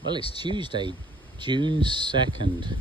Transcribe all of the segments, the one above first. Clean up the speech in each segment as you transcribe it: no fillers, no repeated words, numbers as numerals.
Well, it's Tuesday, June 2nd.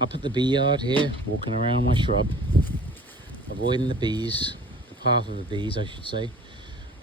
Up at the bee yard here, walking around my shrub, avoiding the bees, the path of the bees, I should say.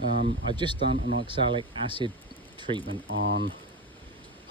I've just done an oxalic acid treatment on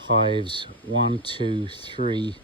hives 1, 2, 3,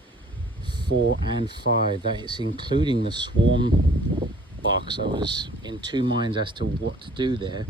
4, and 5. That is including the swarm box. I was in two minds as to what to do there,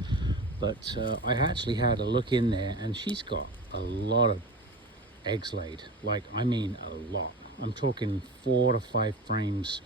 but I actually had a look in there, and she's got a lot of eggs laid. Like, I mean a lot. I'm talking 4 to 5 frames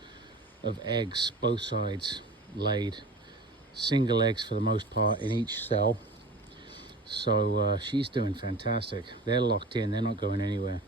of eggs, both sides laid, single eggs for the most part in each cell. So she's doing fantastic. They're locked in, they're not going anywhere.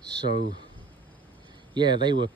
So yeah, they were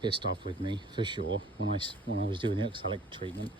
pissed off with me for sure when I was doing the oxalic treatment.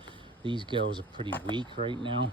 These girls are pretty weak right now.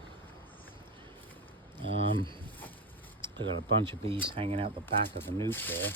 I've got a bunch of bees hanging out the back of the nuke there.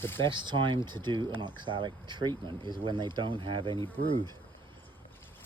The best time to do an oxalic treatment is when they don't have any brood.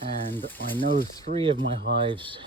And I know 3 of my hives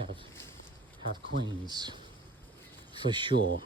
have queens for sure.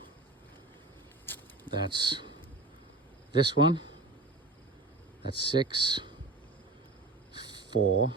That's this one, that's 6, 4,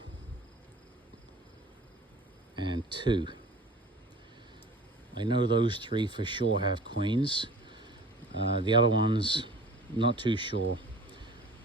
and 2. I know those 3 for sure have queens. The other ones, not too sure.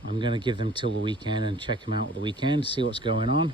I'm going to give them till the weekend and check them out at the weekend, see what's going on.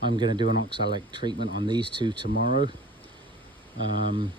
I'm going to do an oxalic treatment on these 2 tomorrow. And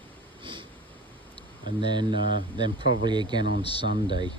then probably again on Sunday.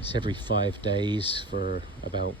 It's every 5 days for about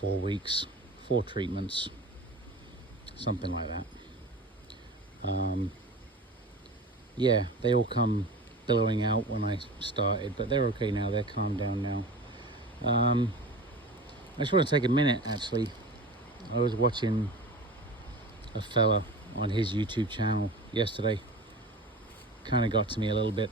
4 weeks, 4 treatments, something like that. Yeah, they all come billowing out when I started, but they're okay now. They're calmed down now. I just want to take a minute, actually. I was watching a fella on his YouTube channel yesterday. Kind of got to me a little bit.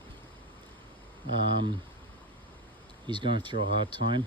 He's going through a hard time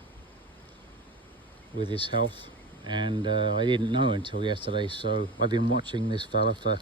with his health, and I didn't know until yesterday. So I've been watching this fella for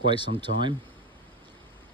quite some time,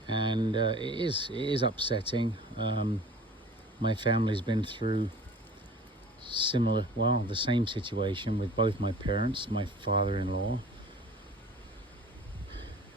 and it is upsetting. My family's been through the same situation with both my parents, my father-in-law,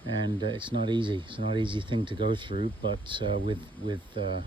and it's not easy. It's not an easy thing to go through, but with the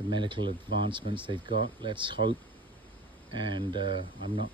medical advancements they've got, let's hope. And I'm not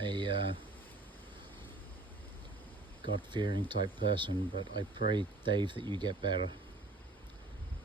a God-fearing type person, but I pray, Dave, that you get better,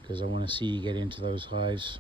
because I want to see you get into those hives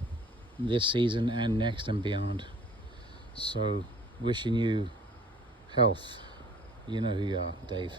this season and next and beyond. So wishing you health. You know who you are, Dave.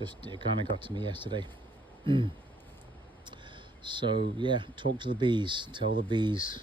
It kind of got to me yesterday. So yeah, talk to the bees, tell the bees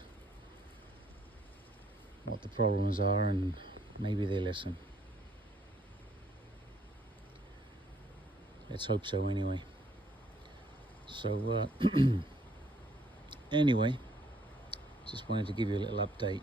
what the problems are, and maybe they listen. Let's hope so anyway. So anyway, just wanted to give you a little update.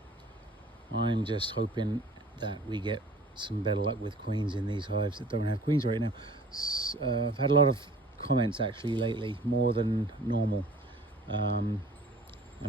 I'm just hoping that we get some better luck with queens in these hives that don't have queens right now. I've had a lot of comments actually lately, more than normal, and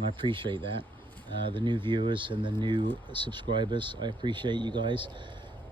I appreciate that. The new viewers and the new subscribers, I appreciate you guys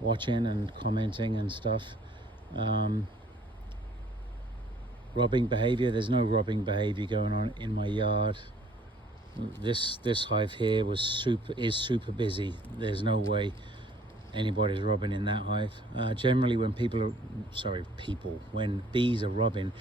watching and commenting and stuff. Robbing behavior, there's no robbing behavior going on in my yard. This hive here is super busy. There's no way anybody's robbing in that hive. Generally when when bees are robbing,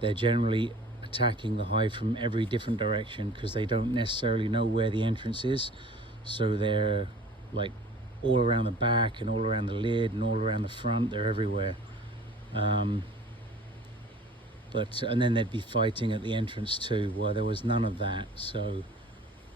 they're generally attacking the hive from every different direction, because they don't necessarily know where the entrance is. So they're like all around the back and all around the lid and all around the front. They're everywhere. And then they'd be fighting at the entrance too. Well, there was none of that, so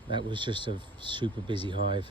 that was just a super busy hive.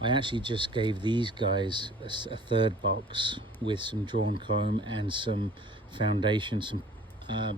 I actually just gave these guys a 3rd box with some drawn comb and some foundation, some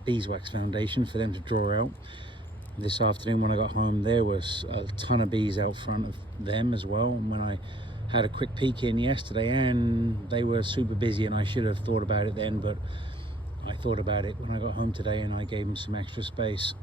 beeswax foundation for them to draw out. This afternoon when I got home, there was a ton of bees out front of them as well. And when I had a quick peek in yesterday, and they were super busy, and I should have thought about it then, but I thought about it when I got home today, and I gave them some extra space.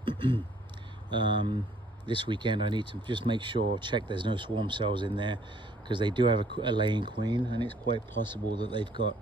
This weekend I need to just make sure, check there's no swarm cells in there, because they do have a laying queen, and it's quite possible that they've got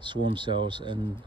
swarm cells, and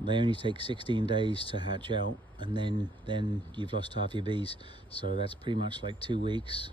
they only take 16 days to hatch out, and then you've lost half your bees. So that's pretty much like 2 weeks,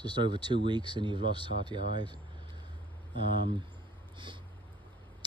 just over 2 weeks, and you've lost half your hive. And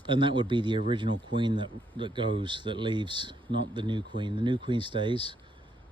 that would be the original queen that leaves, not the new queen. The new queen stays,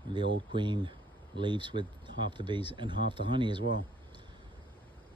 and the old queen leaves with half the bees and half the honey as well.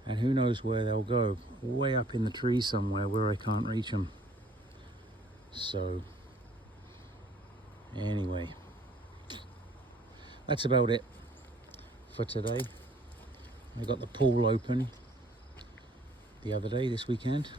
And who knows where they'll go, way up in the tree somewhere where I can't reach them. So anyway, that's about it for today. I got the pool open the other day, this weekend.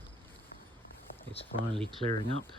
It's finally clearing up,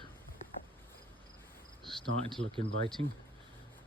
starting to look inviting.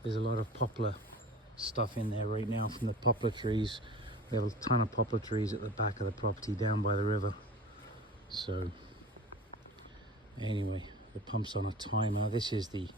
There's a lot of poplar stuff in there right now from the poplar trees. We have a ton of poplar trees at the back of the property down by the river. So anyway, the pump's on a timer. This is the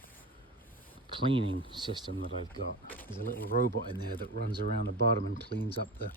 cleaning system that I've got. There's a little robot in there that runs around the bottom and cleans up the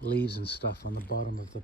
leaves and stuff on the bottom of the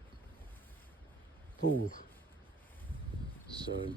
pool. So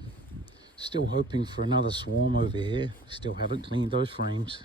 still hoping for another swarm over here. Still haven't cleaned those frames.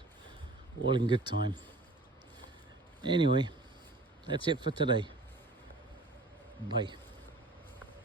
All in good time. Anyway, that's it for today. Bye.